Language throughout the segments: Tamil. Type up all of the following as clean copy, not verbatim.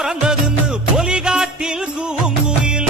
பிறந்ததுன்னு பொலிகாட்டில் கூங்குயில்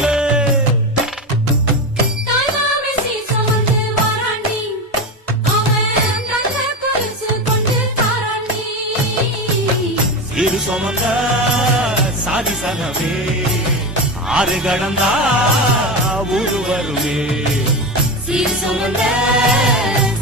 இரு சுமந்த சாதி சனமே ஆறு கடந்தா ஊரு வருமே சீர் சுமந்த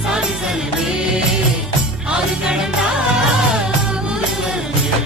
சாதி சனமே ஆறு கடந்தா ஊரு வருமே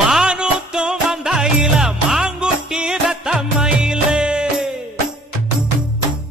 மானூத்தும் வந்தாயில மாங்குட்டி ரத்தம்மையில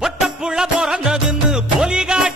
பொட்டப்புள்ள பிறந்ததுன்னு பொலிகாட்டி